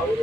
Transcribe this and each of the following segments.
ಅವರು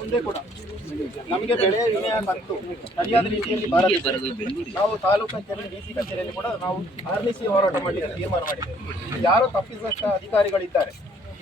ಮುಂದೆ ಕೂಡ ನಮಗೆ ಬೆಳೆ ವಿಮೆ ಕಂತು ಸರಿಯಾದ ರೀತಿಯಲ್ಲಿ ನಾವು ತಾಲೂಕು ಕಚೇರಿ ಡಿಸಿ ಕಚೇರಿಯಲ್ಲಿ ಕೂಡ ನಾವು ಆರ್ನಿಸಿ ಹೋರಾಟ ಮಾಡಲಿಕ್ಕೆ ತೀರ್ಮಾನ ಮಾಡಿದ್ದೇವೆ. ಯಾರೋ ತಪ್ಪಿಸಿದ ಅಧಿಕಾರಿಗಳಿದ್ದಾರೆ.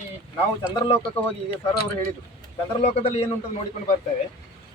ಈ ನಾವು ಚಂದ್ರಲೋಕಕ್ಕೆ ಹೋಗಿ ಈಗ ಸರ್ ಅವರು ಹೇಳಿದ್ರು, ಚಂದ್ರಲೋಕದಲ್ಲಿ ಏನು ಅಂತ ನೋಡಿಕೊಂಡು ಬರ್ತೇವೆ.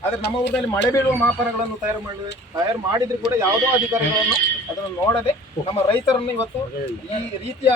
ಆದರೆ ನಮ್ಮ ಊರಿನಲ್ಲಿ ಮಳೆ ಬೀಳುವ ಮಾಪನಗಳನ್ನು ತಯಾರು ಮಾಡಿದ್ರು ಕೂಡ ಯಾವುದೋ ಅಧಿಕಾರಿಗಳನ್ನು ಅದನ್ನು ನೋಡದೆ ನಮ್ಮ ರೈತರನ್ನು ಇವತ್ತು ಈ ರೀತಿಯ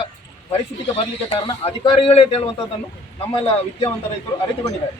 ಪರಿಸ್ಥಿತಿಗೆ ಬರಲಿಕ್ಕೆ ಕಾರಣ ಅಧಿಕಾರಿಗಳೇ ಹೇಳುವಂಥದ್ದನ್ನು ನಮ್ಮೆಲ್ಲ ವಿದ್ಯಾವಂತ ರೈತರು ಅರಿತುಕೊಂಡಿದ್ದಾರೆ.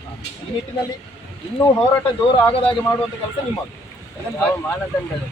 ಈ ನಿಟ್ಟಿನಲ್ಲಿ ಇನ್ನೂ ಹೋರಾಟ ಜೋರು ಆಗದಾಗೆ ಮಾಡುವಂಥ ಕೆಲಸ ನಿಮ್ಮದು. ಯಾವ ಮಾನದಂಡಗಳು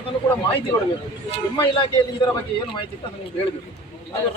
ಅದನ್ನು ಕೂಡ ಮಾಹಿತಿ ಕೊಡಬೇಕು. ನಿಮ್ಮ ಇಲಾಖೆಯಲ್ಲಿ ಇದರ ಬಗ್ಗೆ ಏನು ಮಾಹಿತಿ ಇತ್ತು ಅದನ್ನು ನೀವು ಹೇಳಬೇಕು.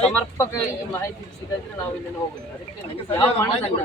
ಸಮರ್ಪಕ ಮಾಹಿತಿ ಸಿಗದಿದ್ರೆ ನಾವು ಇಲ್ಲಿಂದ ಹೋಗುದು. ಅದಕ್ಕೆ ಯಾವ ಮಾನದಂಡ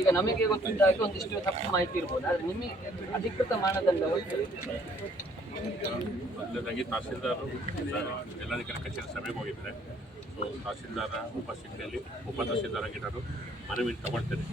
ಈಗ ನಮಗೆ ಗೊತ್ತಿದ್ದಾಗೆ ಒಂದಿಷ್ಟು ತಪ್ಪು ಮಾಹಿತಿ ಇರ್ಬೋದು, ಆದ್ರೆ ನಿಮಗೆ ಅಧಿಕೃತ ಮಾನದಂಡಗಳು ಮೊದಲನೇದಾಗಿ ತಹಸೀಲ್ದಾರರು ಜಿಲ್ಲಾಧಿಕಾರಿ ಕಚೇರಿ ಸಭೆಗೆ ಹೋಗಿದ್ದಾರೆ. ಸೊ ತಹಸೀಲ್ದಾರ ಉಪಸ್ಥಿತಿಯಲ್ಲಿ ಉಪ ತಹಸೀಲ್ದಾರ್ ಆಗಿ ನಾನು ಮನವಿ ತಗೊಳ್ತೇನೆ.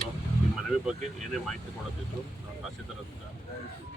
ಸೊ ಈ ಮನವಿ ಬಗ್ಗೆ ಏನೇ ಮಾಹಿತಿ ಕೊಡೋದಿದ್ರು ನಾವು ತಹಸೀಲ್ದಾರ್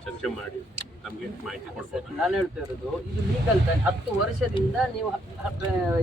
ಚರ್ಚೆ ಮಾಡಿ ನಮಗೆ ಮಾಹಿತಿ ಕೊಡ್ಬೋದು. ನಾನು ಹೇಳ್ತಾ ಇರೋದು ಇದು ಲೀಗಲ್ ಟೈಮ್. 10 ವರ್ಷದಿಂದ ನೀವು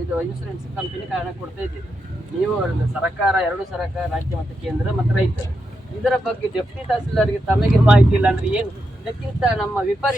ಇದು ಇನ್ಶೂರೆನ್ಸ್ ಕಂಪನಿ ಕಾರಣ ಕೊಡ್ತಾ ಇದ್ದೀರಿ. ನೀವು ಸರ್ಕಾರ, 2 ಸರ್ಕಾರ, ರಾಜ್ಯ ಮತ್ತು ಕೇಂದ್ರ ಮತ್ತು ರೈತರು, ಇದರ ಬಗ್ಗೆ ಡೆಪ್ಟಿ ತಹಸೀಲ್ದಾರ್ಗೆ ತಮಗೆ ಮಾಹಿತಿ ಇಲ್ಲ ಅಂದ್ರೆ ಏನು? ಇದಕ್ಕಿಂತ ನಮ್ಮ ವಿಪರೀತ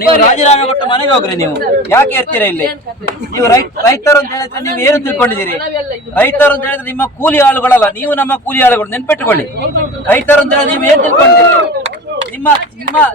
ನೀವು ರಾಜೀನಾಮೆ ಕೊಟ್ಟು ಮನೆಗೆ ಹೋಗ್ರಿ. ನೀವು ಯಾಕೆ ಇರ್ತೀರಾ ಇಲ್ಲಿ? ನೀವು ರೈತರು ಅಂತ ಹೇಳಿದ್ರೆ ನೀವು ಏನು ತಿಳ್ಕೊಂಡಿದ್ದೀರಿ? ರೈತರು ಅಂತ ಹೇಳಿದ್ರೆ ನಿಮ್ಮ ಕೂಲಿ ಆಳುಗಳಲ್ಲ, ನೀವು ನಮ್ಮ ಕೂಲಿ ಆಳುಗಳು, ನೆನ್ಪಿಟ್ಟುಕೊಳ್ಳಿ. ರೈತರು ಅಂತ ಹೇಳಿದ್ರೆ ನೀವು ಏನ್ ತಿಳ್ಕೊಂಡಿದ್ದೀರಿ?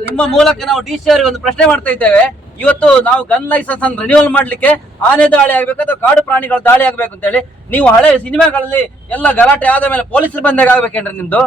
ನಿಮ್ಮ ಮೂಲಕ ನಾವು ಡಿಸಿ ಅವರಿಗೆ ಒಂದು ಪ್ರಶ್ನೆ ಮಾಡ್ತಾ ಇದ್ದೇವೆ. ಇವತ್ತು ನಾವು ಗನ್ ಲೈಸೆನ್ಸ್ ಅನ್ನು ರಿನ್ಯೂವಲ್ ಮಾಡ್ಲಿಕ್ಕೆ ಆನೆ ದಾಳಿ ಆಗ್ಬೇಕು ಅಥವಾ ಕಾಡು ಪ್ರಾಣಿಗಳ ದಾಳಿ ಆಗ್ಬೇಕು ಅಂತ ಹೇಳಿ ನೀವು ಹಳೆ ಸಿನಿಮಾಗಳಲ್ಲಿ ಎಲ್ಲ ಗಲಾಟೆ ಆದ ಮೇಲೆ ಪೊಲೀಸರು ಬಂದಾಗ ಆಗ್ಬೇಕೇನ್ರಿ ನಿಮ್ದು?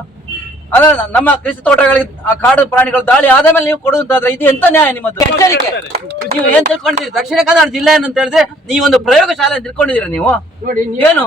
ಅದ ನಮ್ಮ ಕೃಷಿ ತೋಟಗಳಿಗೆ ಕಾಡು ಪ್ರಾಣಿಗಳ ದಾಳಿ ಆದ ಮೇಲೆ ನೀವು ಕೊಡುವಂತಾದ್ರೆ ಇದು ಎಂತ ನ್ಯಾಯ ನಿಮ್ಮದು? ಎಚ್ಚರಿಕೆ. ನೀವು ಏನ್ ತಿಳ್ಕೊಂಡಿದ್ದೀರಿ? ದಕ್ಷಿಣ ಕನ್ನಡ ಜಿಲ್ಲೆ ಅಂತ ಹೇಳಿದ್ರೆ ನೀವೊಂದು ಪ್ರಯೋಗಶಾಲೆ ತಿಳ್ಕೊಂಡಿದ್ದೀರಾ ನೀವು? ಏನು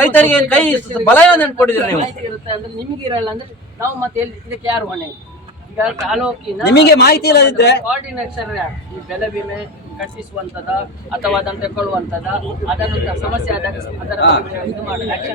ರೈತರಿಗೆ ಕೈ ಬಲ ನೆನ್ಕೊಂಡಿದ್ದೀರಾ ನೀವು? ನಿಮಗೆ ಇರಲ್ಲ ಅಂದ್ರೆ ನಾವು ಮತ್ತೆ ಇದಕ್ಕೆ ಯಾರು ಹೊಣೆ? ಈಗ ತಾಲೂಕಿನ ನಿಮಗೆ ಮಾಹಿತಿ ಇಲ್ಲದಿದ್ರೆ ಕೋಆರ್ಡಿನೇಟರ್ ಈ ಬೆಳೆ ವಿಮೆ ಕಟ್ಟಿಸುವಂತದ ಅಥವಾ ಅದನ್ನು ತಗೊಳ್ಳುವಂತದ, ಅದನ್ನು ಸಮಸ್ಯೆ ಆದಾಗ ಅದರ ಇದು ಮಾಡಿ ಅಷ್ಟೇ.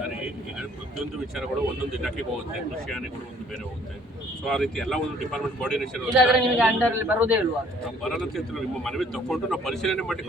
ಸರಿ, ಈಗ ಪ್ರತಿಯೊಂದು ವಿಚಾರಗಳು ಒಂದೊಂದು ಇಲಾಖೆಗೆ ಹೋಗುತ್ತೆ, ಕೃಷಿ ಆನೆಗಳು ಒಂದು ಬೇರೆ ಹೋಗುತ್ತೆ. ಸೊ ಆ ರೀತಿ ಎಲ್ಲ ಒಂದು ಡಿಪಾರ್ಟ್ಮೆಂಟ್ ಕೋಆರ್ಡಿನೇಷನ್ ಇದಾದ್ರೆ ನಿಮಗೆ ಅಂಡರ್ ಅಲ್ಲಿ ಬರೋದೇ ಇಲ್ವಾ? ನಾವು ಬರಲ್ಲ ಅಂತ ಹೇಳ್ತೀವಿ. ನಿಮ್ಮ ಮನವಿ ತಗೊಂಡು ನಾವು ಪರಿಶೀಲನೆ ಮಾಡಿ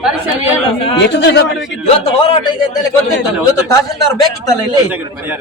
ಇವತ್ತು ಹೋರಾಟ ಇದೆ ಅಂತ ಹೇಳಿ ಗೊತ್ತಿತ್ತು. ಇವತ್ತು ತಹಸೀಲ್ದಾರ್ ಬೇಕಿತ್ತಲ್ಲ ಇಲ್ಲಿ. ಪರಿಹಾರ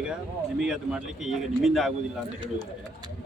ಈಗ ನಿಮಗೆ ಅದು ಮಾಡ್ಲಿಕ್ಕೆ ಈಗ ನಿಮ್ಮಿಂದ ಆಗುದಿಲ್ಲ ಅಂತ ಹೇಳಿದ್ರೆ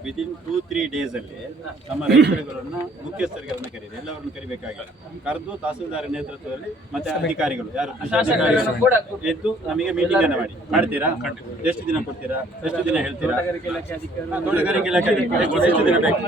ವಿದಿನ್ 2-3 days ಅಲ್ಲಿ ನಮ್ಮ ರೈತರುಗಳನ್ನು ಮುಖ್ಯಸ್ಥರುಗಳನ್ನ ಕರೀರಿ, ಎಲ್ಲವರನ್ನು ಕರಿಬೇಕಾಗಿಲ್ಲ. ಕರೆದು ತಹಸೀಲ್ದಾರ್ ನೇತೃತ್ವದಲ್ಲಿ ಮತ್ತೆ ಅಧಿಕಾರಿಗಳು ಯಾರು ಎದ್ದು ನಮಗೆ ಮೀಟಿಂಗ್ ಅನ್ನು ಮಾಡ್ತೀರಾ? ಎಷ್ಟು ದಿನ ಕೊಡ್ತೀರಾ? ಎಷ್ಟು ದಿನ ಹೇಳ್ತೀರಾ? ತೋಟಗಾರಿಕೆ ಇಲಾಖೆ ಎಷ್ಟು ದಿನ ಬೇಕು?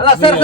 ಅಲ್ಲ ಸರ್,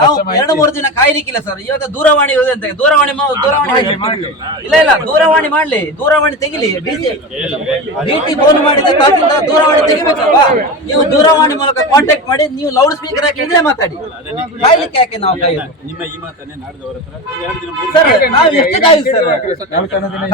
ನಾವು 2-3 ದಿನ ಕಾಯ್ಲಿಕ್ಕಿಲ್ಲ ಸರ್. ಇವತ್ತು ದೂರವಾಣಿ ಇರೋದಂತೆ ದೂರವಾಣಿ ಇಲ್ಲ ದೂರವಾಣಿ ಮಾಡ್ಲಿ, ದೂರವಾಣಿ ತೆಗಿಲಿ. ಡಿಟಿ ಫೋನ್ ಮಾಡಿದ ತಹಸೀಲ್ದಾರ್ ದೂರವಾಣಿ ತೆಗಿಬೇಕಲ್ವಾ? ನೀವು ದೂರವಾಣಿ ಮೂಲಕ ಕಾಂಟ್ಯಾಕ್ಟ್ ಮಾಡಿ, ನೀವು ಲೌಡ್ ಸ್ಪೀಕರ್ ಹಾಕಿ ಇದೇ ಮಾತಾಡಿ. ಕಾಯ್ಲಿಕ್ಕೆ ಯಾಕೆ ನಾವು ಕಾಯೋದು? ನಿಮ್ಮ ಈ ಮಾತನ್ನೇ ನಾಡಿದವರ ಹತ್ರ 2 ದಿನ ಸರ್ ನಾವು ಎಷ್ಟು ಕಾಯುದು ಸರ್?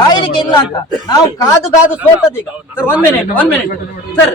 ಕಾಯ್ಲಿಕ್ಕೆ ಇಲ್ಲ ಅಂತ ನಾವು ಕಾದು ಸೋತದೀಗ ಸರ್. 1 minute sir.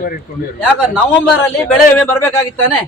ಯಾಕ ನವೆಂಬರ್ ಅಲ್ಲಿ ಬೆಳೆ ವಿಮೆ ಬರ್ಬೇಕಾಗಿತ್ತಾನೆ?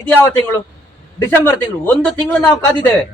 ಇದು ಯಾವ ತಿಂಗಳು? ಡಿಸೆಂಬರ್ ತಿಂಗಳು. 1 ತಿಂಗಳು ನಾವು ಕಾದಿದ್ದೇವೆ.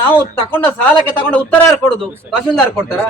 ನಾವು ತಕೊಂಡ ಸಾಲಕ್ಕೆ ತಗೊಂಡ ಉತ್ತರ ಯಾರು ಕೊಡುದು? ತಹಸೀಲ್ದಾರ್ ಕೊಡ್ತಾರ?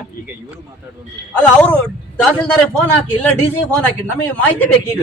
ಅಲ್ಲ, ಅವರು ತಹಸೀಲ್ದಾರ್ ಫೋನ್ ಹಾಕಿ, ಇಲ್ಲ ಡಿಸಿ ಫೋನ್ ಹಾಕಿ, ನಮಗೆ ಮಾಹಿತಿ ಬೇಕು ಈಗ.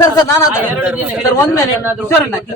ಸರ್ ನಾನು ಸರ್ 1 ಮಿನಿಟ್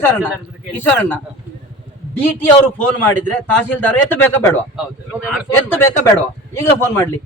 ಕಿಶೋರಣ್ಣ ಡಿಟಿ ಅವರು ಫೋನ್ ಮಾಡಿದ್ರೆ ತಹಸೀಲ್ದಾರ್ ಎತ್ತಬೇಕಾ ಬೇಡವಾ? ಈಗಲೇ ಫೋನ್ ಮಾಡ್ಲಿ.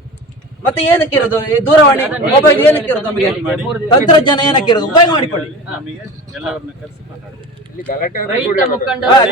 ಮತ್ತೆ ಏನಕ್ಕಿರೋದು ಈ ದೂರವಾಣಿ ಮೊಬೈಲ್? ಏನಕ್ಕಿರೋದು ನಮಗೆ? ತಂತ್ರಜ್ಞಾನ ಏನಕ್ಕಿರೋದು? ಉಪಯೋಗ ಮಾಡಿಕೊಳ್ಳಿ.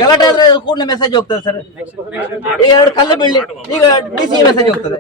ಗಲಾಟೆ ಆದ್ರೆ ಕೂಡಲೇ ಮೆಸೇಜ್ ಹೋಗ್ತದೆ ಸರ್. ಈಗ 2 ಕಲ್ಲು ಬೀಳಿ, ಈಗ ಡಿಸಿ ಮೆಸೇಜ್ ಹೋಗ್ತದೆ,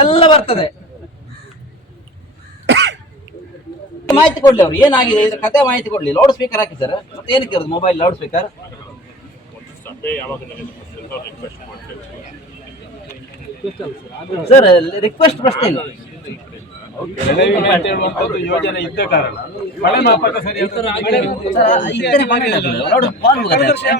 ಎಲ್ಲ ಬರ್ತದೆ. ಮಾಹಿತಿ ಕೊಡ್ಲಿ, ಅವ್ರು ಏನಾಗಿದೆ ಇದ್ರ ಕತೆ ಮಾಹಿತಿ ಕೊಡ್ಲಿ. ಲೌಡ್ ಸ್ಪೀಕರ್ ಹಾಕಿ ಸರ್. ಮತ್ತೆ ಏನಕ್ಕೆ ಇರೋದು mobile loud speaker? Sir request ಪ್ರಶ್ನೆ ಇಲ್ಲ. ಯೋಜನೆ ಇದ್ದ ಕಾರಣ ಮಳೆ ಮಾಪಕ ಸರಿ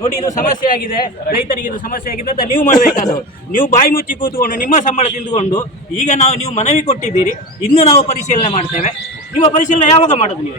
ನೋಡಿ, ಇದು ಸಮಸ್ಯೆ ಆಗಿದೆ, ರೈತರಿಗೆ ಇದು ಸಮಸ್ಯೆ ಆಗಿದೆ ಅಂತ ನೀವು ಮಾಡಬೇಕಾದ್ರು. ನೀವು ಬಾಯಿ ಮುಚ್ಚಿ ಕೂತ್ಕೊಂಡು ನಿಮ್ಮ ಸಂಬಳ ತಿಂದುಕೊಂಡು ಈಗ ನೀವು ಮನವಿ ಕೊಟ್ಟಿದ್ದೀರಿ, ಇನ್ನು ನಾವು ಪರಿಶೀಲನೆ ಮಾಡ್ತೇವೆ. ನಿಮ್ಮ ಪರಿಶೀಲನೆ ಯಾವಾಗ ಮಾಡೋದು ನೀವು?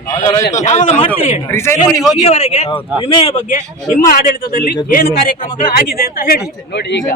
ಯಾವಾಗ ಮಾಡ್ತೀರಿ ಹೇಳಿ? ಇಲ್ಲಿಯವರೆಗೆ ವಿಮೆಯ ಬಗ್ಗೆ ನಿಮ್ಮ ಆಡಳಿತದಲ್ಲಿ ಏನು ಕಾರ್ಯಕ್ರಮಗಳು ಆಗಿದೆ ಅಂತ ಹೇಳಿ. ನೋಡಿ ಈಗ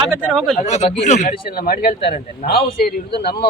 ಆಗತ್ತೆ ಹೋಗಲ್ಲ. ಅದ್ರ ಬಗ್ಗೆ ಇಲ್ಲಿ ಪರಿಶೀಲನೆ ಮಾಡಿ ಹೇಳ್ತಾರಂತೆ. ನಾವು ಸೇರಿರುವುದು ನಮ್ಮ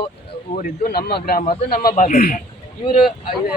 ಊರಿದ್ದು, ನಮ್ಮ ಗ್ರಾಮದ್ದು, ನಮ್ಮ ಭಾಗದ್ದು. ಇವರು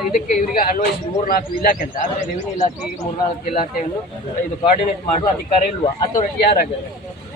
ಇದಕ್ಕೆ ಇವರಿಗೆ ಅನ್ವಯಿಸಿ 3-4 ಇಲಾಖೆ ಅಂತ, ಆದರೆ ರೆವಿನ್ಯೂ ಇಲಾಖೆಗೆ 3-4 ಇಲಾಖೆಯನ್ನು ಇದು ಕೋಆರ್ಡಿನೇಟ್ ಮಾಡುವ ಅಧಿಕಾರ ಇಲ್ವಾ? ಅಥಾರಿಟಿ ಯಾರಾಗಲ್ಲ?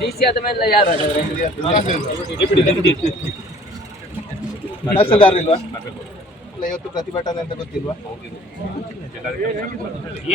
DC ಆದ ಮೇಲೆ ಯಾರಾಗಲ್ಲ? ತಹಸೀಲ್ದಾರ್ ಇಲ್ವಾ? ಅಲ್ಲ, ಇವತ್ತು ಪ್ರತಿಭಟನೆ ಅಂತ ಗೊತ್ತಿಲ್ವಾ?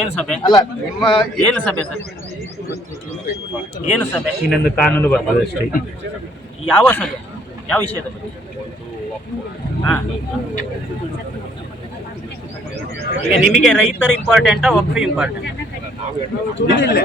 ಏನು ಸಭೆ? ಅಲ್ಲ, ನಿಮ್ಮ ಏನು ಸಭೆ ಸರ್? ಏನು ಸಭೆ? ಇನ್ನೊಂದು ಕಾನೂನು ಬರ್ತದೆ ಅಷ್ಟೇ. ಯಾವ ಸಭೆ? ಯಾವ ವಿಷಯದ ಬಗ್ಗೆ? ಈಗ ನಿಮಗೆ ರೈತರು ಇಂಪಾರ್ಟೆಂಟಾ ವಕ್ಫ್ ಇಂಪಾರ್ಟೆಂಟ್?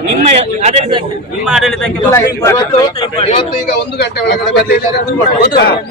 ನಿಮ್ಮ ಆಡಳಿತಕ್ಕೆ ವಕ್ಫ್ ಇಂಪಾರ್ಟೆಂಟ್, ರೈತರು ಇಂಪಾರ್ಟೆಂಟ್? ಇವತ್ತು ಈಗ 1 ಗಂಟೆ ಒಳಗಡೆ ಬರ್ಲಿಲ್ಲ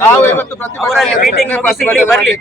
ನಾವು ಇವತ್ತು ಅವರಲ್ಲಿ ಮೀಟಿಂಗ್ ಮುಗಿಸಿ ಇಲ್ಲಿ ಬರ್ಲಿ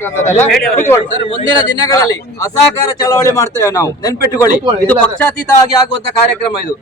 ಹೇಳಿ ಅವರಿಗೆ. ಸರ್, ಮುಂದಿನ ದಿನಗಳಲ್ಲಿ ಅಸಹಕಾರ ಚಳವಳಿ ಮಾಡ್ತೇವೆ ನಾವು, ನೆನ್ಪಿಟ್ಟುಕೊಳ್ಳಿ. ಇದು ಪಕ್ಷಾತೀತವಾಗಿ ಆಗುವಂತ ಕಾರ್ಯಕ್ರಮ ಇದು.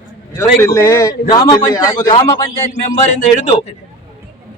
ಗ್ರಾಮ ಪಂಚಾಯತ್ ಮೆಂಬರ್ ಇಂದ ಹಿಡಿದು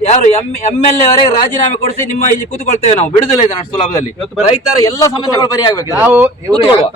ಯಾರು MLA ವರೆಗೆ ರಾಜೀನಾಮೆ ಕೊಡಿಸಿ ನಿಮ್ಮ ಇಲ್ಲಿ ಕೂತ್ಕೊಳ್ತೇವೆ ನಾವು, ಬಿಡುದಿಲ್ಲ ಇದನ್ನ ಅಷ್ಟು ಸುಲಭದಲ್ಲಿ. ರೈತರ ಎಲ್ಲ ಸಮಸ್ಯೆಗಳು ಪರಿಹಾರಬೇಕು. ನಾವು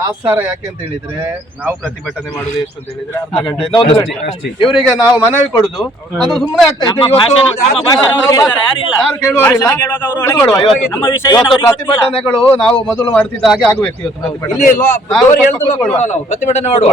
ತಾತ್ಸಾರ ಯಾಕೆ ಅಂತ ಹೇಳಿದ್ರೆ, ನಾವು ಪ್ರತಿಭಟನೆ ಮಾಡುದು ಎಷ್ಟು ಅಂತ ಹೇಳಿದ್ರೆ ಅರ್ಧ ಗಂಟೆಯಿಂದ 1 ಗಂಟೆ ಇವರಿಗೆ ನಾವು ಮನವಿ ಕೊಡುದು, ಅದು ಸುಮ್ಮನೆ ಆಗ್ತಾ ಇದೆ. ಇವತ್ತು ಪ್ರತಿಭಟನೆಗಳು ನಾವು ಮೊದಲು ಮಾಡ್ತಿದ್ದ ಹಾಗೆ ಆಗ್ಬೇಕು. ಇವತ್ತು ಪ್ರತಿಭಟನೆ ಮಾಡುವ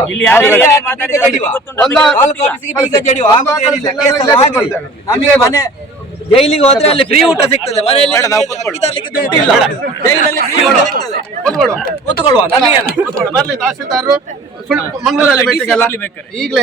ನಮಗೆ ಮನೆ ಜೈಲಿಗೆ ಹೋದ್ರೆ ಅಲ್ಲಿ ಫ್ರೀ ಊಟ ಸಿಗ್ತದೆ, ಮನೆಯಲ್ಲಿ ದುಡ್ಡಿಲ್ಲ, ಜೈಲಲ್ಲಿ ಫ್ರೀ ಊಟ ಸಿಗ್ತದೆ. ಕೂತ್ಕೊಳ್ಳುವ ಬರ್ಲಿ ತಹಸೀಲ್ದಾರರು ಮಂಗಳೂರಲ್ಲಿ ಭೇಟಿಗಲ್ಲ, ಈಗಲೇ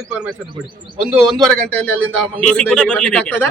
ಇನ್ಫಾರ್ಮೇಶನ್ ಕೊಡಿ. 1-1.5 ಗಂಟೆಯಲ್ಲಿ ಅಲ್ಲಿಂದ ಮಂಗಳೂರಿಂದ ಆಗ್ತದೆ.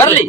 ಬರ್ಲಿ,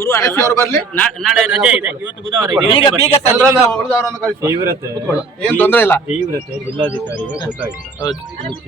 ಅವರು ಬರ್ಲಿ. ನಾಳೆ ರಜೆ ಇದೆ, ಇವತ್ತು ಬುಧವಾರ ಇದೆ. ಈಗ ಬೀಗ ಉಳಿದವರನ್ನು ಕಳಿಸಿ, ತೀವ್ರತೆ ಏನ್ ತೊಂದರೆ ಇಲ್ಲ. ತೀವ್ರತೆ ಜಿಲ್ಲಾಧಿಕಾರಿಗೆ ಗೊತ್ತಾಗಿದೆ.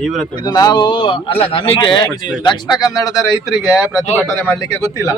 ತೀವ್ರತೆ ಇದು ನಾವು ಅಲ್ಲ, ನಮಗೆ ದಕ್ಷಿಣ ಕನ್ನಡದ ರೈತರಿಗೆ ಪ್ರತಿಭಟನೆ ಮಾಡ್ಲಿಕ್ಕೆ ಗೊತ್ತಿಲ್ಲ.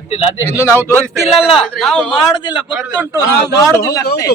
ಇನ್ನು ನಾವು ಗೊತ್ತಿಲ್ಲ, ನಾವು ಮಾಡುದಿಲ್ಲ, ಗೊತ್ತುಂಟು, ನಾವು ಮಾಡುದಿಲ್ಲ ಅಷ್ಟೇ.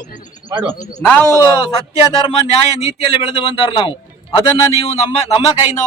ನಾವು ಸತ್ಯ ಧರ್ಮ ನ್ಯಾಯ ನೀತಿಯಲ್ಲಿ ಬೆಳೆದು ಬಂದವರು ನಾವು. ಅದನ್ನ ನೀವು ನಮ್ಮ ಕೈನ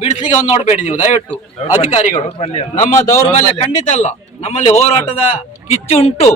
ಬಿಡಿಸ್ಲಿಕ್ಕೆ ಒಂದು ನೋಡ್ಬೇಡಿ ನೀವು ದಯವಿಟ್ಟು ಅಧಿಕಾರಿಗಳು. ನಮ್ಮ ದೌರ್ಬಲ್ಯ ಖಂಡಿತ ಅಲ್ಲ, ನಮ್ಮಲ್ಲಿ ಹೋರಾಟದ ಕಿಚ್ಚು ಉಂಟು.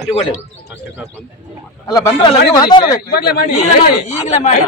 ಇಟ್ಟುಕೊಳ್ಳಿ. ಅಲ್ಲ, ಬಂದ್ರಲ್ಲ, ನೀವು ಮಾತಾಡ್ಬೇಕು. ಈಗಲೇ ಮಾಡಿ.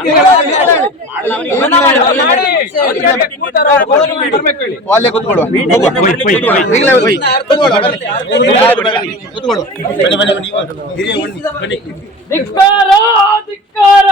ಅಲ್ಲೇ ಕೂತ್ಕೊಳ್ಳುವ, ಈಗಲೇ ಕೂತ್ಕೊಳ್ಳುವ. ಧಿಕ್ಕಾರ, ಧಿಕ್ಕಾರ,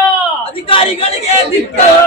ಅಧಿಕಾರಿಗಳಿಗೆ ಧಿಕ್ಕಾರ,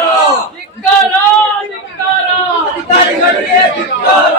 ಧಿಕ್ಕಾರ, ಧಿಕ್ಕಾರ, ಅಧಿಕಾರಿಗಳಿಗೆ ಧಿಕ್ಕಾರ,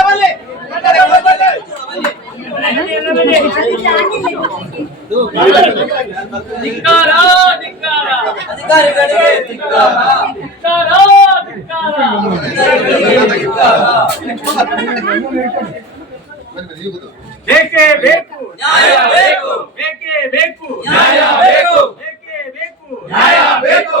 ಬೇಕೇ ಬೇಕು ನ್ಯಾಯ ಬೇಕು, ಬೇಕೇ ಬೇಕು ನ್ಯಾಯ ಬೇಕು, ಬೇಕೇ ಬೇಕು ನ್ಯಾಯ ಬೇಕು.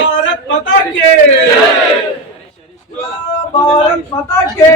ಭಾರತ್ ಮಾತಾ ಕಿ ಭಾರತ್ ಮಾತಾ ಕಿ.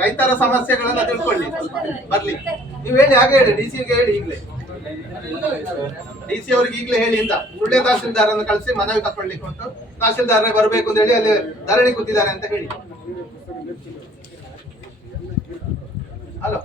ರೈತರ ಸಮಸ್ಯೆಗಳನ್ನ ತಿಳ್ಕೊಳ್ಳಿ, ಸ್ವಲ್ಪ ಬರ್ಲಿ. ನೀವು ಹೇಳಿ, ಹಾಗೆ ಹೇಳಿ, ಡಿ ಸಿಗೆ ಹೇಳಿ ಈಗಲೇ, ಡಿ ಸಿ ಅವರಿಗೆ ಈಗಲೇ ಹೇಳಿ ಅಂತ ಸುಳ್ಳೆ ತಹಸೀಲ್ದಾರನ್ನು ಕಳಿಸಿ ಮನವಿ ತಗೊಳ್ಳಿಕ್ಕೆ ಉಂಟು, ತಹಸೀಲ್ದಾರರೇ ಬರಬೇಕು ಅಂತ ಹೇಳಿ ಅಲ್ಲಿ ಧರಣಿ ಕೂತಿದ್ದಾರೆ ಅಂತ ಹೇಳಿ. ಹಲೋ,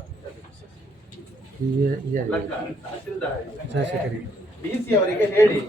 ಡಿ ಸಿ ಅವರಿಗೆ ಹೇಳಿ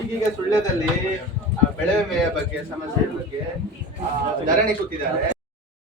ಈಗೀಗ ಸುಳ್ಯದಲ್ಲಿ ಬೆಳೆ ವಿಮೆಯ ಬಗ್ಗೆ ಸಮಸ್ಯೆ ಬಗ್ಗೆ ಧರಣಿ ಕೂತಿದ್ದಾರೆ.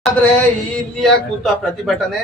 ಆದ್ರೆ ಇಲ್ಲಿಯ ಕೂತ ಪ್ರತಿಭಟನೆ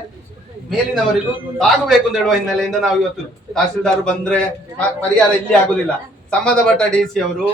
ಮೇಲಿನವರಿಗೂ ಆಗಬೇಕು ಅಂತ ಹೇಳುವ ಹಿನ್ನೆಲೆಯಿಂದ ನಾವು ಇವತ್ತು ತಹಸೀಲ್ದಾರ್ ಬಂದ್ರೆ ಪರಿಹಾರ ಇಲ್ಲಿ ಆಗುದಿಲ್ಲ. ಸಂಬಂಧಪಟ್ಟ ಡಿ ಸಿ ಅವರು,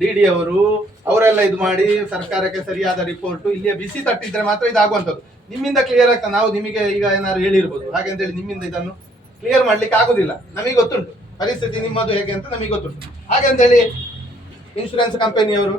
ಡಿ ಅವರು ಅವರೆಲ್ಲ ಇದು ಮಾಡಿ ಸರ್ಕಾರಕ್ಕೆ ಸರಿಯಾದ ರಿಪೋರ್ಟ್ ಇಲ್ಲಿಯ ಬಿಸಿ ತಟ್ಟಿದ್ರೆ ಮಾತ್ರ ಇದಾಗುವಂಥದ್ದು. ನಿಮ್ಮಿಂದ ಕ್ಲಿಯರ್ ಆಗ್ತದೆ. ನಾವು ನಿಮಗೆ ಈಗ ಏನಾದ್ರು ಹೇಳಿರ್ಬೋದು, ಹಾಗೆ ಅಂತ ಹೇಳಿ ನಿಮ್ಮಿಂದ ಇದನ್ನು ಕ್ಲಿಯರ್ ಮಾಡ್ಲಿಕ್ಕೆ ಆಗುದಿಲ್ಲ. ನಮಗೆ ಗೊತ್ತುಂಟು ಪರಿಸ್ಥಿತಿ ನಿಮ್ಮದು ಹೇಗೆ ಅಂತ ನಮಗೆ ಗೊತ್ತುಂಟು. ಹಾಗೆ ಅಂತ ಹೇಳಿ ಇನ್ಶೂರೆನ್ಸ್ ಕಂಪನಿಯವರು,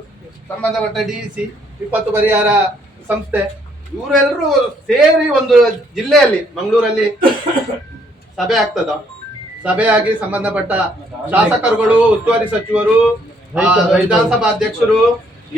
ಸಂಬಂಧಪಟ್ಟ ಡಿ ಸಿ, ವಿಪತ್ತು ಪರಿಹಾರ ಸಂಸ್ಥೆ ಇವರೆಲ್ಲರೂ ಸೇರಿ ಒಂದು ಜಿಲ್ಲೆಯಲ್ಲಿ ಮಂಗಳೂರಲ್ಲಿ ಸಭೆ ಆಗ್ತದ. ಸಭೆಯಾಗಿ ಸಂಬಂಧಪಟ್ಟ ಶಾಸಕರುಗಳು, ಉಸ್ತುವಾರಿ ಸಚಿವರು, ವಿಧಾನಸಭಾ ಅಧ್ಯಕ್ಷರು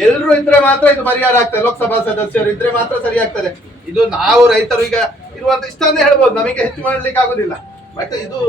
ಎಲ್ಲರೂ ಇದ್ರೆ ಮಾತ್ರ ಇದು ಪರಿಹಾರ ಆಗ್ತದೆ. ಲೋಕಸಭಾ ಸದಸ್ಯರು ಇದ್ರೆ ಮಾತ್ರ ಸರಿ ಆಗ್ತದೆ. ಇದು ನಾವು ರೈತರು ಈಗ ಇರುವಂತ ಇಷ್ಟನ್ನೇ ಹೇಳ್ಬೋದು, ನಮಗೆ ಹೆಚ್ಚು ಮಾಡ್ಲಿಕ್ಕೆ ಆಗುದಿಲ್ಲ. ಬಟ್ ಇದು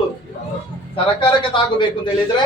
ಸರ್ಕಾರಕ್ಕೆ ತಾಗಬೇಕು ಅಂತ ಹೇಳಿದ್ರೆ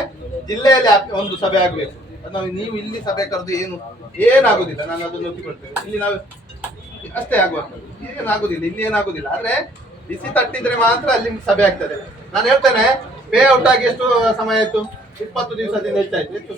ಜಿಲ್ಲೆಯಲ್ಲಿ ಒಂದು ಸಭೆ ಆಗ್ಬೇಕು. ನೀವು ಇಲ್ಲಿ ಸಭೆ ಕರೆದು ಏನಾಗುದಿಲ್ಲ, ನಾನು ಅದನ್ನು ಒಪ್ಪಿಕೊಳ್ತೇನೆ. ಇಲ್ಲಿ ನಾವು ಅಷ್ಟೇ ಆಗುವಂಥದ್ದು, ಏನಾಗುದಿಲ್ಲ, ಇಲ್ಲಿ ಏನಾಗುದಿಲ್ಲ. ಆದ್ರೆ ಬಿಸಿ ತಟ್ಟಿದ್ರೆ ಮಾತ್ರ ಅಲ್ಲಿ ಸಭೆ ಆಗ್ತದೆ. ನಾನು ಹೇಳ್ತೇನೆ, ಪೇ ಔಟ್ ಆಗಿ ಎಷ್ಟು ಸಮಯ ಆಯ್ತು? 20 ದಿವಸದಿಂದ ಹೆಚ್ಚಾಯ್ತು. ಎಷ್ಟು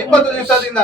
20 ದಿವಸದಿಂದ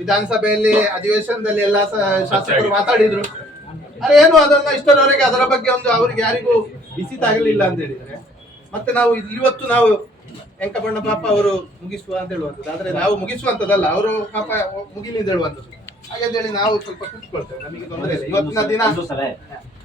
ವಿಧಾನಸಭೆಯಲ್ಲಿ ಅಧಿವೇಶನದಲ್ಲಿ ಎಲ್ಲಾ ಶಾಸಕರು ಮಾತಾಡಿದ್ರು. ಅರೆ ಏನು ಅದನ್ನ ಇಷ್ಟರವರೆಗೆ ಅದರ ಬಗ್ಗೆ ಒಂದು ಅವ್ರಿಗೆ ಯಾರಿಗೂ ಬಿಸಿ ತಾಗಲಿಲ್ಲ ಅಂತ ಹೇಳಿದ್ರೆ ಮತ್ತೆ ನಾವು ಇವತ್ತು ನಾವು ಎಂಕಪಣ್ಣ ಪಾಪ ಅವರು ಮುಗಿಸುವ ಅಂತ ಹೇಳುವಂಥದ್ದು. ಆದ್ರೆ ನಾವು ಮುಗಿಸುವಂತದ್ದಲ್ಲ, ಅವರು ಪಾಪ ಮುಗಿಲಿ ಅಂತ ಹೇಳುವಂಥದ್ದು. ಹಾಗೆ ಹೇಳಿ ನಾವು ಸ್ವಲ್ಪ ಕೂತ್ಕೊಳ್ತೇವೆ, ನಮಗೆ ತೊಂದರೆ ಇಲ್ಲ. ಇವತ್ತಿನ ದಿನ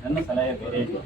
ನನ್ನ ಸಲಹೆ ಬೇರೆ ಇದೆ.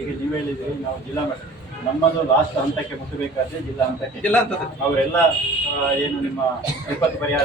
ಈಗ ನೀವು ಹೇಳಿದ್ರಿ ನಾವು ಜಿಲ್ಲಾ ಮಟ್ಟ, ನಮ್ಮದು ಲಾಸ್ಟ್ ಹಂತಕ್ಕೆ ಮುಟ್ಟಬೇಕಾದ್ರೆ ಜಿಲ್ಲಾ ಹಂತಕ್ಕೆ ಅವರೆಲ್ಲ ಏನು ನಿಮ್ಮ ವಿಪತ್ತು ಪರಿಹಾರ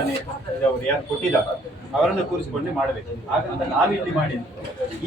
ಅವರು ಯಾರು ಕೊಟ್ಟಿದ್ದಾರೆ ಅವರನ್ನು ಕೂರಿಸಿಕೊಂಡೇ ಮಾಡಬೇಕು. ಹಾಗಂತ ನಾವಿಲ್ಲಿ ಮಾಡಿದ್ದು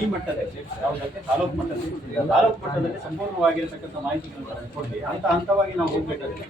ಈ ಮಟ್ಟದಲ್ಲಿ ಯಾವುದಕ್ಕೆ ತಾಲೂಕು ಮಟ್ಟದಲ್ಲಿ ಸಂಪೂರ್ಣವಾಗಿರತಕ್ಕಂಥ ಮಾಹಿತಿಗಳನ್ನು ಕೊಟ್ಟು ಹಂತವಾಗಿ ನಾವು ಹೋಗ್ಬೇಕಾಗುತ್ತೆ.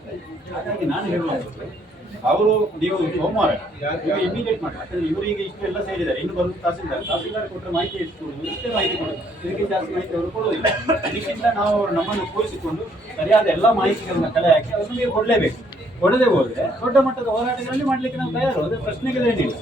ಹಾಗಾಗಿ ನಾನು ಹೇಳುವಂಥದ್ದು, ಅವರು ನೀವು ಸೋಮವಾರ ಇಮಿಡಿಯೇಟ್ ಮಾಡಿ. ಯಾಕಂದ್ರೆ ಇವರಿಗೆ ಇಷ್ಟೆಲ್ಲ ಸೇರಿದ್ದಾರೆ, ಇನ್ನು ಬಂದು ತಹಸೀಲ್ದಾರ್ ಕೊಟ್ಟರೆ ಮಾಹಿತಿ ಇಷ್ಟೇ ಮಾಹಿತಿ ಕೊಡೋದು, ಇದಕ್ಕಿಂತ ಜಾಸ್ತಿ ಮಾಹಿತಿ ಅವರು ಕೊಡುವುದಿಲ್ಲ. ಇದಕ್ಕಿಂತ ನಾವು ನಮ್ಮನ್ನು ಕೂರಿಸಿಕೊಂಡು ಸರಿಯಾದ ಎಲ್ಲ ಮಾಹಿತಿಗಳನ್ನ ಕಲೆ ಹಾಕಿ ಅದನ್ನು ನೀವು ಕೊಡಲೇಬೇಕು. ಕೊಡದೆ ಹೋದ್ರೆ ದೊಡ್ಡ ಮಟ್ಟದ ಹೋರಾಟಗಳಲ್ಲಿ ಮಾಡ್ಲಿಕ್ಕೆ ನಾವು ತಯಾರು, ಅದೇ ಪ್ರಶ್ನೆಗಳೇ ಏನಿಲ್ಲ.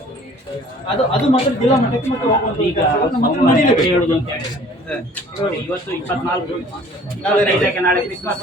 ಅದು ಮಾತ್ರ ಜಿಲ್ಲಾ ಮಟ್ಟಕ್ಕೆ ಮತ್ತೆ ಹೋಗುವಂತ ಈಗ ಹೇಳುದು ಅಂತ ಹೇಳಿದ್ರೆ ಇವತ್ತು 24, ನಾಳೆ ಕ್ರಿಸ್ಮಸ್,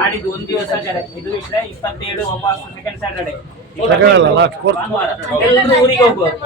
ನಾಡಿದ್ದು ಒಂದು ದಿವಸ ಇದು ಇದ್ರೆ 27 ವಾಪಸ್ ಸೆಕೆಂಡ್ ಸ್ಯಾಟರ್ಡೆ ಎಲ್ಲರೂ ಊರಿಗೆ ಹೋಗುವರು.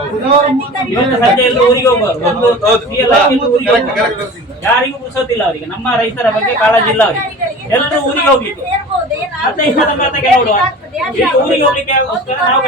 ಇವತ್ತು ಸಂಜೆ ಎಲ್ಲರೂ ಊರಿಗೆ ಹೋಗುವರು. ಒಂದು ಊರಿಗೆ ಹೋಗುವರು, ಯಾರಿಗೂ ಪುರ್ಸೋತಿಲ್ಲ ಅವರಿಗೆ. ನಮ್ಮ ರೈತರ ಬಗ್ಗೆ ಕಾಳಜಿ ಇಲ್ಲ ಅವರಿಗೆ. ಎಲ್ಲರೂ ಊರಿಗೆ ಹೋಗ್ಲಿಕ್ಕೆ ಮತ್ತೆ ಇನ್ನೊಂದು ಮಾತಕ್ಕೆ ನೋಡುವ, ಊರಿಗೆ ಹೋಗ್ಲಿಕ್ಕೆ ನಾವು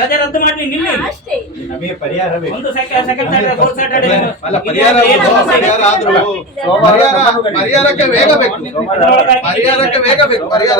ರಜೆ ರದ್ದು ಮಾಡ್ಲಿ ನಿಲ್ಲಿ. ನಮಗೆ ಪರಿಹಾರ ಬೇಕು. ಒಂದು ಸೆಕೆಂಡ್ ಸ್ಯಾಟರ್ಡೆ, ಫೋರ್ತ್ ಸ್ಯಾಟರ್ಡೆ ಪರಿಹಾರಕ್ಕೆ ವೇಗ ಬೇಕು. ಪರಿಹಾರಕ್ಕೆ ವೇಗ ಬೇಕು. ಪರಿಹಾರ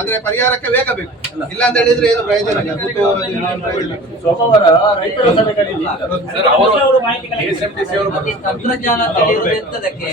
ಆದ್ರೆ ಪರಿಹಾರಕ್ಕೆ ವೇಗ ಬೇಕು. ಇಲ್ಲ ಅಂತ ಹೇಳಿದ್ರೆ ಏನು ಪ್ರಯೋಜನ ಇಲ್ಲ. ತಂತ್ರಜ್ಞಾನ ಎಂತದಕ್ಕೆ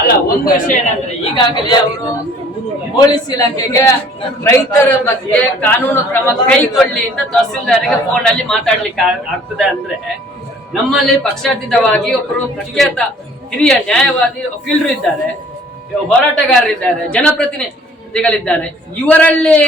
ಅಲ್ಲ, ಒಂದು ವಿಷಯ ಏನಂದ್ರೆ ಈಗಾಗಲೇ ಅವರು ಪೊಲೀಸ್ ಇಲಾಖೆಗೆ ರೈತರ ಬಗ್ಗೆ ಕಾನೂನು ಕ್ರಮ ಕೈಗೊಳ್ಳಿ ಅಂತ ತಹಸೀಲ್ದಾರಿಗೆ ಫೋನ್ ಅಲ್ಲಿ ಮಾತಾಡ್ಲಿಕ್ಕೆ ಆಗ್ತದೆ. ಅಂದ್ರೆ ನಮ್ಮಲ್ಲಿ ಪಕ್ಷಾತೀತವಾಗಿ ಒಬ್ಬರು ಪ್ರಖ್ಯಾತ ಹಿರಿಯ ನ್ಯಾಯವಾದಿ ವಕೀಲರು ಇದ್ದಾರೆ, ಹೋರಾಟಗಾರರಿದ್ದಾರೆ, ಜನಪ್ರತಿನಿಧಿಗಳಿದ್ದಾರೆ. ಇವರಲ್ಲಿ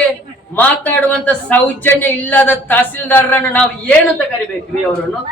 ಮಾತಾಡುವಂತ ಸೌಜನ್ಯ ಇಲ್ಲದ ತಹಸೀಲ್ದಾರರನ್ನು ನಾವು ಏನು ಅಂತ ಕರಿಬೇಕ್ರಿ? ಅವರನ್ನು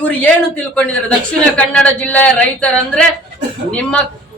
ಇವ್ರು ಏನು ತಿಳ್ಕೊಂಡಿದ್ದಾರೆ? ದಕ್ಷಿಣ ಕನ್ನಡ ಜಿಲ್ಲೆಯ ರೈತರಂದ್ರೆ ನಿಮ್ಮ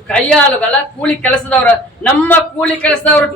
ಕೈಯಾಳುಗಳ ಕೂಲಿ ಕೆಲಸದವರ, ನಮ್ಮ ಕೂಲಿ ಕೆಲಸದವರು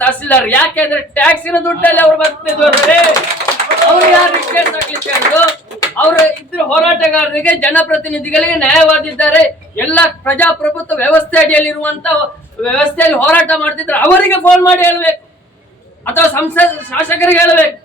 ತಹಸೀಲ್ದಾರ್. ಯಾಕೆಂದ್ರೆ ಟ್ಯಾಕ್ಸಿನ ದುಡ್ಡಲ್ಲಿ ಅವ್ರು ಬರ್ತಿದ್ವರ್ರೆ. ಅವ್ರು ಯಾರು ಕೇಸ್ ಹಾಕ್ಲಿಕ್ಕೆ ಹೇಳಿದ್ರು? ಅವರು ಇದ್ರ ಹೋರಾಟಗಾರರಿಗೆ, ಜನಪ್ರತಿನಿಧಿಗಳಿಗೆ ನ್ಯಾಯವಾದಿದ್ದಾರೆ. ಎಲ್ಲ ಪ್ರಜಾಪ್ರಭುತ್ವ ವ್ಯವಸ್ಥೆ ಅಡಿಯಲ್ಲಿ ಇರುವಂತ ವ್ಯವಸ್ಥೆಯಲ್ಲಿ ಹೋರಾಟ ಮಾಡ್ತಿದ್ರೆ ಅವರಿಗೆ ಫೋನ್ ಮಾಡಿ ಹೇಳ್ಬೇಕು, ಅಥವಾ ಶಾಸಕರಿಗೆ ಹೇಳ್ಬೇಕು.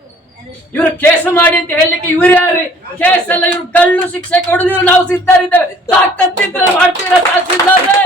ಇವರು ಕೇಸ್ ಮಾಡಿ ಅಂತ ಹೇಳಲಿಕ್ಕೆ ಇವ್ರು ಯಾರು? ಕೇಸ್ ಎಲ್ಲ ಇವ್ರು ಕಳ್ಳು ಶಿಕ್ಷೆ ಕೊಡುದಿರು ನಾವು ಸಿದ್ಧರಿದ್ದೇವೆ. ತಾಕತ್ತಿದ್ರೆ ಮಾಡ್ತೀರಾ ತಹಸೀಲ್ದಾರ್ರೆ?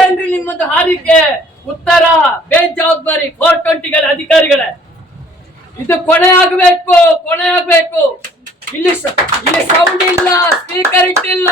ಏನ್ರಿ ನಿಮ್ಮದು ಹಾರಿಕೆ? ಉತ್ತರ ಬೇಜವಾಬ್ದಾರಿ 420 ಅಧಿಕಾರಿಗಳೇ. ಇದು ಕೊನೆ ಆಗ್ಬೇಕು, ಕೊನೆ ಆಗ್ಬೇಕು. ಇಲ್ಲಿ ಸೌಂಡ್ ಇಲ್ಲ, ಸ್ಪೀಕರ್ ಇಟ್ಟಿಲ್ಲ,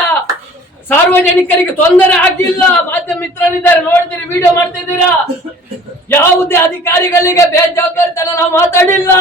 ಸಾರ್ವಜನಿಕರಿಗೆ ತೊಂದರೆ ಆಗಿಲ್ಲ. ಮಾಧ್ಯಮ ಮಿತ್ರರಿದ್ದಾರೆ, ನೋಡಿದಿರಿ, ವಿಡಿಯೋ ಮಾಡ್ತಿದ್ದೀರಾ. ಯಾವುದೇ ಅಧಿಕಾರಿಗಳಿಗೆ ಬೇಜವಾಬ್ದಾರಿತನ ನಾವು ಮಾತಾಡಿಲ್ಲ.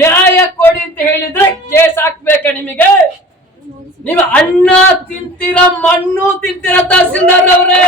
ನ್ಯಾಯ ಕೊಡಿ ಅಂತ ಹೇಳಿದ್ರೆ ಕೇಸ್ ಹಾಕ್ಬೇಕ ನಿಮಗೆ? ನೀವು ಅನ್ನ ತಿಂತೀರ, ಮಣ್ಣು ತಿಂತೀರ ತಹಸೀಲ್ದಾರ್ ಅವರೇ.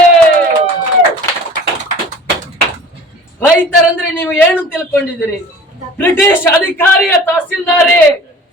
ರೈತರಂದ್ರೆ ನೀವು ಏನು ತಿಳ್ಕೊಂಡಿದ್ದೀರಿ? ಬ್ರಿಟಿಷ್ ಅಧಿಕಾರಿಯ ತಹಸೀಲ್ದಾರಿ.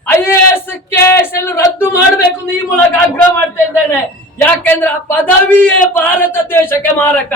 IAS ಕೇಸ್ ಎಲ್ಲ ರದ್ದು ಮಾಡಬೇಕು ಈ ಮೂಲಕ ಆಗ್ರಹ ಮಾಡ್ತಾ ಇದ್ದೇನೆ. ಯಾಕೆಂದ್ರೆ ಆ ಪದವಿಯೇ ಭಾರತ ದೇಶಕ್ಕೆ ಮಾರಕ,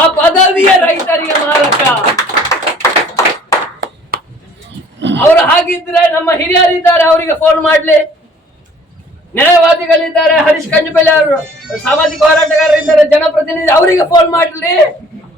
ಆ ಪದವಿಯೇ ರೈತರಿಗೆ ಮಾರಕ. ಅವರು ಹಾಗಿದ್ರೆ ನಮ್ಮ ಹಿರಿಯರಿದ್ದಾರೆ, ಅವರಿಗೆ ಫೋನ್ ಮಾಡ್ಲಿ. ನ್ಯಾಯವಾದಿಗಳಿದ್ದಾರೆ, ಹರೀಶ್ ಕಂಜುಬೆಲೆ ಅವರು ಸಾಮಾಜಿಕ ಹೋರಾಟಗಾರರಿದ್ದಾರೆ, ಜನಪ್ರತಿನಿಧಿ, ಅವರಿಗೆ ಫೋನ್ ಮಾಡ್ಲಿ.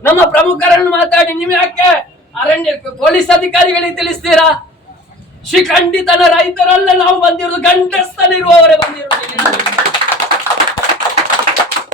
ನಮ್ಮ ಪ್ರಮುಖರನ್ನು ಮಾತಾಡಿ. ನೀವು ಯಾಕೆ ಅರಣ್ಯ ಪೊಲೀಸ್ ಅಧಿಕಾರಿಗಳಿಗೆ ತಿಳಿಸ್ತೀರಾ? ಶಿಖಂಡಿತನ ರೈತರಲ್ಲ ನಾವು ಬಂದಿರೋದು, ಗಂಡಸ್ಥನಿರುವವರೇ ಬಂದಿರುವುದಿಲ್ಲ.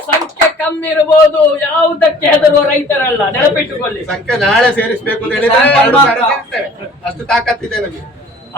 ಸಂಖ್ಯೆ ಕಮ್ಮಿ ಇರಬಹುದು, ಯಾವುದಕ್ಕೆ ಹೆದರುವ ರೈತರಲ್ಲ, ನೆನಪಿಟ್ಟುಕೊಳ್ಳಿ. ಸಂಖ್ಯೆ ನಾಳೆ ಸೇರಿಸಬೇಕು ಅಂತ ಹೇಳಿದ್ರೆ ಅಷ್ಟು ತಾಕತ್ತಿದೆ ನಮಗೆ.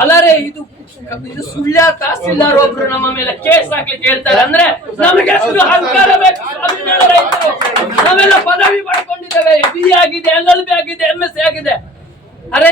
ಅಲ್ಲರೇ ಇದು ಸುಳ್ಯ ತಹಸೀಲ್ದಾರ್ ಒಬ್ರು ನಮ್ಮ ಮೇಲೆ ಕೇಸ್ ಹಾಕ್ಲಿಕ್ಕೆ ಹೇಳ್ತಾರೆ ಅಂದ್ರೆ ನಮಗೆ ಎಷ್ಟು ಅಹಂಕಾರ ಬೇಕು? ರೈತರು ನಾವೆಲ್ಲ ಪದವಿ ಪಡ್ಕೊಂಡಿದ್ದೇವೆ, BA ಆಗಿದೆ, LLB ಆಗಿದೆ, MSc ಆಗಿದೆ. ಅರೆ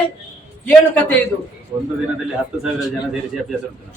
ಏನು ಕತೆ ಇದು? ಒಂದು ದಿನದಲ್ಲಿ 10,000 ಜನ ಸೇರಿಸಿ ಅಭ್ಯಾಸ ಉಂಟು.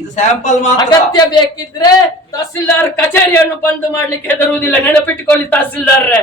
ಇದು ಸ್ಯಾಂಪಲ್ ಮಾತ್ರ. ಅಗತ್ಯ ಬೇಕಿದ್ರೆ ತಹಸೀಲ್ದಾರ್ ಕಚೇರಿಯನ್ನು ಬಂದ್ ಮಾಡ್ಲಿಕ್ಕೆ ಹೆದರುವುದಿಲ್ಲ, ನೆನಪಿಟ್ಟುಕೊಳ್ಳಿ ತಹಸೀಲ್ದಾರ್ರೆ.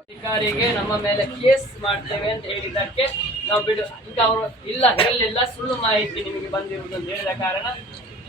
ಅಧಿಕಾರಿಗೆ ನಮ್ಮ ಮೇಲೆ ಕೇಸ್ ಮಾಡ್ತೇವೆ ಅಂತ ಹೇಳಿದ್ದಕ್ಕೆ ನಾವು ಬಿಡು. ಈಗ ಅವರು ಇಲ್ಲ ಹೇಳಲಿಲ್ಲ, ಸುಳ್ಳು ಮಾಹಿತಿ ನಿಮಗೆ ಬಂದಿರುವುದು ಅಂತ ಹೇಳಿದ ಕಾರಣ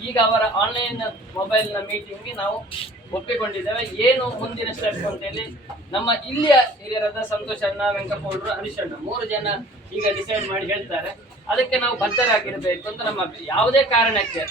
ಈಗ ಅವರ ಆನ್ಲೈನ್ ಮೊಬೈಲ್ ನ ಮೀಟಿಂಗ್ಗೆ ನಾವು ಒಪ್ಪಿಕೊಂಡಿದ್ದೇವೆ. ಏನು ಮುಂದಿನ ಸ್ಟೆಪ್ ಅಂತ ಹೇಳಿ ನಮ್ಮ ಇಲ್ಲಿಯ ಹಿರಿಯರಾದ ಸಂತೋಷ್ ಅಣ್ಣ, ವೆಂಕಪ್ಪಗೌಡರು, ಹರೀಶ್ ಅಣ್ಣ 3 ಜನ ಈಗ ಡಿಸೈಡ್ ಮಾಡಿ ಹೇಳ್ತಾರೆ. ಅದಕ್ಕೆ ನಾವು ಬದ್ಧರಾಗಿರ್ಬೇಕು ಅಂತ ನಮ್ಮ ಯಾವುದೇ ಕಾರಣಕ್ಕೆ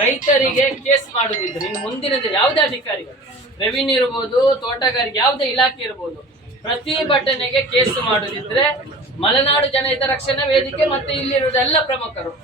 ರೈತರಿಗೆ ಕೇಸ್ ಮಾಡುದಿದ್ರೆ ಇನ್ನು ಮುಂದಿನ ಯಾವುದೇ ಅಧಿಕಾರಿಗಳು, ರೆವಿನ್ಯೂ ಇರ್ಬೋದು, ತೋಟಗಾರಿಕೆ ಯಾವುದೇ ಇಲಾಖೆ ಇರ್ಬೋದು, ಪ್ರತಿಭಟನೆಗೆ ಕೇಸ್ ಮಾಡುದಿದ್ರೆ ಮಲೆನಾಡು ಜನಹಿತ ರಕ್ಷಣಾ ವೇದಿಕೆ ಮತ್ತೆ ಇಲ್ಲಿರುವುದು ಎಲ್ಲ ಪ್ರಮುಖರು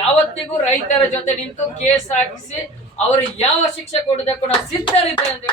ಯಾವತ್ತಿಗೂ ರೈತರ ಜೊತೆ ನಿಂತು ಕೇಸ್ ಹಾಕಿಸಿ ಅವರು ಯಾವ ಶಿಕ್ಷೆ ಕೊಡುವುದಕ್ಕೂ ನಾವು ಸಿದ್ಧರಿದ್ದೇವೆ ಅಂತ